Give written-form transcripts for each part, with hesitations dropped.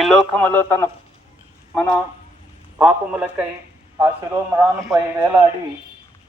ఈ లోకములో మన పాపములకై ఆ శిలువరానుపై వేలాడి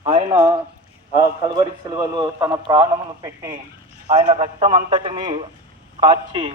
ఆయన ఆ కల్వరి శిలువలో తన ప్రాణమును పెట్టి ఆయన రక్తం అంతటిని కార్చి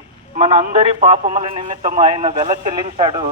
మన అందరి పాపముల నిమిత్తం ఆయన వెల చెల్లించాడు.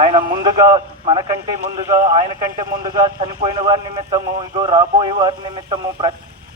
ఆయన ముందుగా మనకంటే ముందుగా ఆయనకంటే ముందుగా చనిపోయిన వారి నిమిత్తము, ఇగో రాబోయే వారి నిమిత్తము,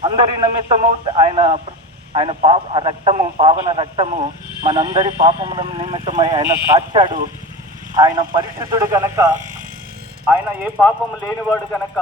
అందరి నిమిత్తము ఆయన రక్తము, పావన రక్తము మనందరి పాపముల నిమిత్తమై ఆయన కార్చాడు. ఆయన పరిశుద్ధుడు గనక, ఆయన ఏ పాపము లేనివాడు గనక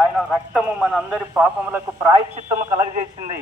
ఆయన రక్తము మన అందరి పాపములకు ప్రాయశ్చిత్తము కలగజేసింది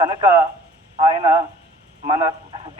కనుక ఆయన మన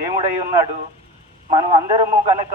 దేవుడై ఉన్నాడు. మనం అందరము కనుక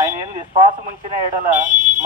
ఆయన ఏంది విశ్వాసం ఉంచిన ఎడల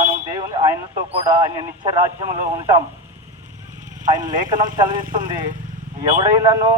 మనం దేవుని ఆయనతో కూడా ఆయన నిత్య రాజ్యంలో ఉంటాం. ఆయన లేఖనం చదివిస్తుంది, ఎవడైనాను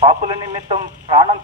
పాపుల నిమిత్తం ప్రాణం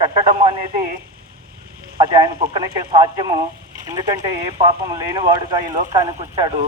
పెట్టడం అనేది అది ఆయనకు ఒక్కనికే సాధ్యము. ఎందుకంటే ఏ పాపము లేనివాడుగా ఈ లోకానికి వచ్చాడు.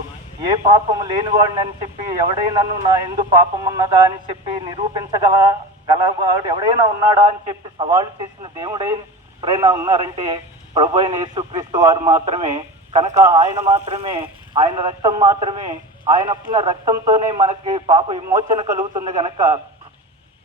ఏ పాపము లేనివాడిని అని చెప్పి ఎవడైనాను నా ఎందు పాపం ఉన్నదా అని చెప్పి నిరూపించగలవాడు ఎవడైనా ఉన్నాడా అని చెప్పి సవాలు చేసిన ఎవరైనా ఉన్నారంటే ప్రభు అయిన యేసుక్రీస్తు వారు మాత్రమే. కనుక ఆయన మాత్రమే, ఆయన రక్తం మాత్రమే, ఆయన రక్తంతోనే మనకి పాప విమోచన కలుగుతుంది. కనుక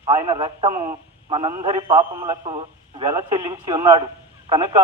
ఆయన రక్తము మనందరి పాపములకు వెల చెల్లించి ఉన్నాడు. కనుక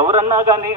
ఎవరన్నా కానీ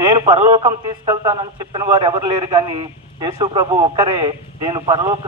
నేను పరలోకం తీసుకెళ్తానని చెప్పిన వారు ఎవరు లేరు, కానీ యేసు ప్రభు ఒక్కరే నేను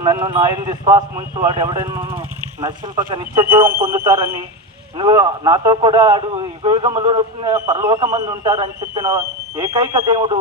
నన్ను నా యందు విశ్వాసం ఉంచువాడు ఎవడైనా నశింపక నిత్య జీవం పొందుతారని, నువ్వు నాతో కూడా యుగములు పరలోకమందు ఉంటారని చెప్పిన ఏకైక దేవుడు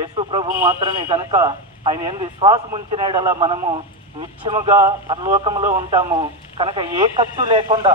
యేసు ప్రభు మాత్రమే. కనుక ఆయన యందు విశ్వాసం ఉంచిన యెడల మనము నిత్యముగా పరలోకంలో ఉంటాము. కనుక ఏ ఖర్చు లేకుండా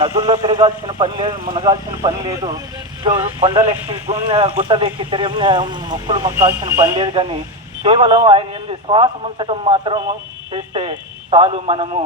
నదుల్లో తిరగాల్సిన పని లేదు, మునగాల్సిన పని లేదు, కొండలెక్కి గుట్టలెక్కి మొక్కులు మొక్కాల్సిన పని లేదు. కానీ కేవలం ఆయన యందు విశ్వాసం ఉంచడం మాత్రం చేస్తే చాలు, మనము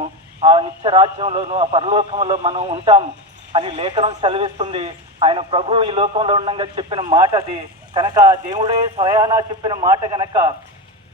ఆ నిత్య రాజ్యంలోనూ ఆ పరలోకంలో మనం ఉంటాము అని లేఖనం సెలవిస్తుంది. ఆయన ప్రభు ఈ లోకంలో ఉండగా చెప్పిన మాట అది. కనుక దేవుడే స్వయానా చెప్పిన మాట గనక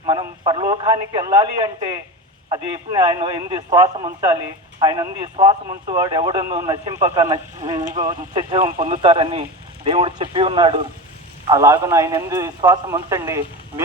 మనం పరలోకానికి వెళ్ళాలి అంటే అది ఆయన యందు విశ్వాసం ఉంచాలి. ఆయన యందు విశ్వాసం ఉంచువాడు ఎవడను నశింపక నిత్యజీవం పొందుతారని దేవుడు చెప్పి ఉన్నాడు. అలాగను ఆయన యందు విశ్వాసం ఉంచండి. మేము